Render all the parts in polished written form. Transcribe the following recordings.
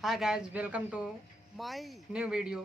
Hi guys, welcome to my new video.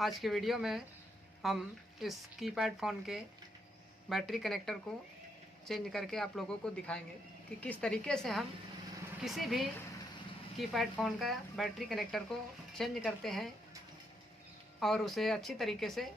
आज के video में हम इस कीपैड फ़ोन के बैटरी कनेक्टर को चेंज करके आप लोगों को दिखाएंगे कि किस तरीके से हम किसी भी कीपैड फ़ोन का बैटरी कनेक्टर को चेंज करते हैं और उसे अच्छी तरीके से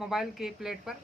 मोबाइल की प्लेट पर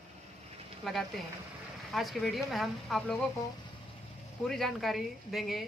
लगाते हैं। आज के वीडियो में हम आप लोगों को पूरी जानकारी देंगे,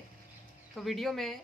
तो वीडियो में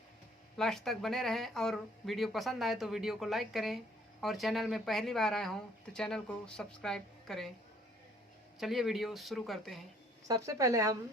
लास्ट तक बने रहें और वीडियो पसंद आए तो वीडियो को लाइक करें और चैनल में पहली बार आए हों तो चैनल को सब्सक्राइब करें। चलिए वीडियो शुरू करते हैं। सबसे पहले हम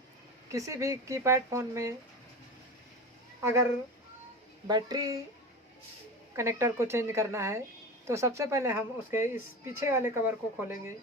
किसी भी कीपैड फ़ोन में अगर बैटरी कनेक्टर को चेंज करना है तो सबसे पहले हम उसके इस पीछे वाले कवर को खोलेंगे।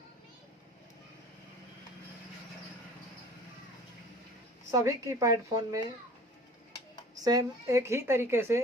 सभी कीपैड फ़ोन में सेम एक ही तरीके से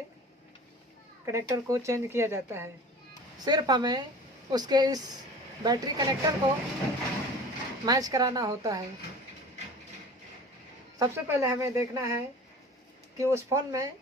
कनेक्टर को चेंज किया जाता है। सिर्फ हमें उसके इस बैटरी कनेक्टर को मैच कराना होता है। सबसे पहले हमें देखना है कि उस फ़ोन में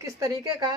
किस तरीके का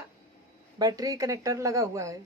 बैटरी कनेक्टर लगा हुआ है।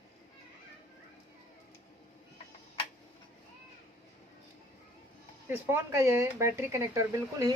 इस फ़ोन का ये बैटरी कनेक्टर बिल्कुल ही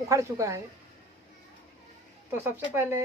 उखड़ चुका है, तो सबसे पहले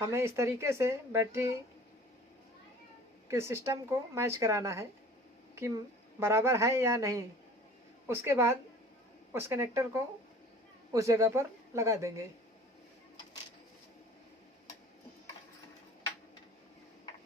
हमें इस तरीके से बैटरी के सिस्टम को मैच कराना है कि बराबर है या नहीं। उसके बाद उस कनेक्टर को उस जगह पर लगा देंगे।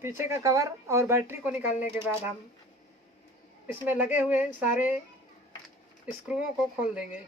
पीछे का कवर और बैटरी को निकालने के बाद हम इसमें लगे हुए सारे स्क्रूओं को खोल देंगे।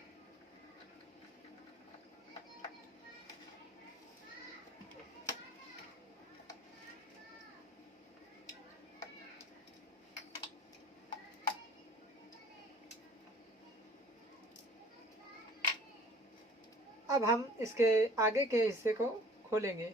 अब हम इसके आगे के हिस्से को खोलेंगे।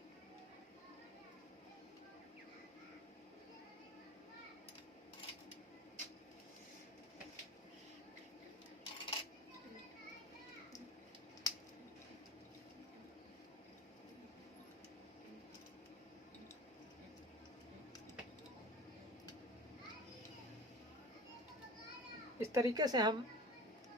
इस तरीके से हम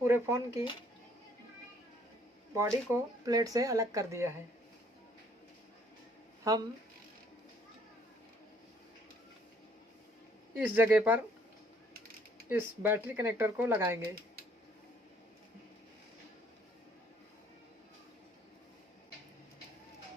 पूरे फ़ोन की बॉडी को प्लेट से अलग कर दिया है। हम इस जगह पर इस बैटरी कनेक्टर को लगाएंगे।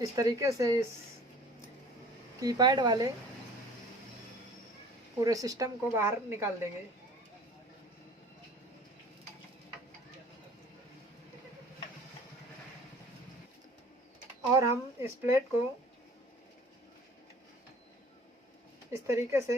इस तरीके से इस कीपैड वाले पूरे सिस्टम को बाहर निकाल देंगे। और हम इस प्लेट को इस तरीके से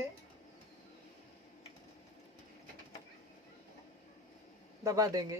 दबा देंगे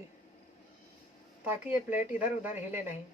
ताकि ये प्लेट इधर उधर हिले नहीं।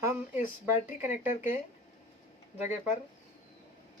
हम इस बैटरी कनेक्टर के जगह पर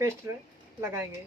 पेस्ट लगाएंगे।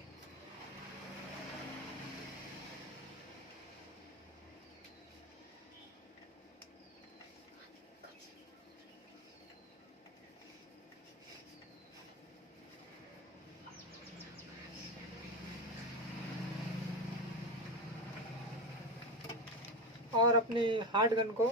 और अपनी हार्ड गन को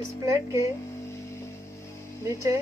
इस प्लेट के नीचे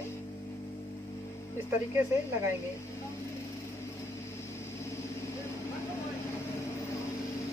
इस तरीके से लगाएंगे।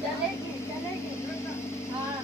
चलेगी चलेगी हाँ।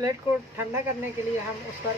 प्लेट को ठंडा करने के लिए हम उस पर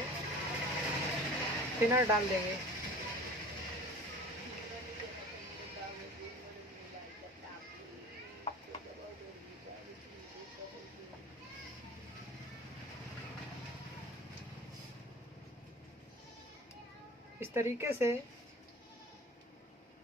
थिनर डाल देंगे। इस तरीके से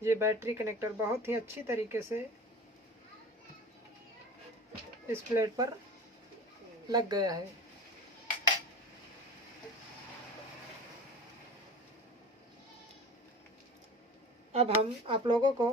ये बैटरी कनेक्टर बहुत ही अच्छी तरीके से इस प्लेट पर लग गया है। अब हम आप लोगों को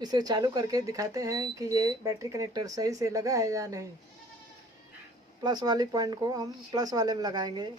इसे चालू करके दिखाते हैं कि ये बैटरी कनेक्टर सही से लगा है या नहीं। प्लस वाली पॉइंट को हम प्लस वाले में लगाएंगे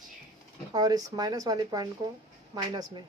और इस माइनस वाली पॉइंट को माइनस में।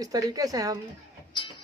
इस तरीके से हम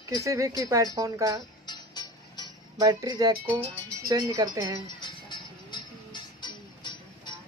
किसी भी कीपैड फ़ोन का बैटरी जैक को चेंज करते हैं।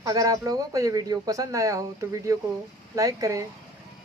अगर आप लोगों को ये वीडियो पसंद आया हो तो वीडियो को लाइक करें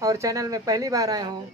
और चैनल में पहली बार आए हों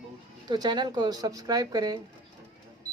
तो चैनल को सब्सक्राइब करें।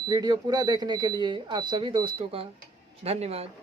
वीडियो पूरा देखने के लिए आप सभी दोस्तों का धन्यवाद।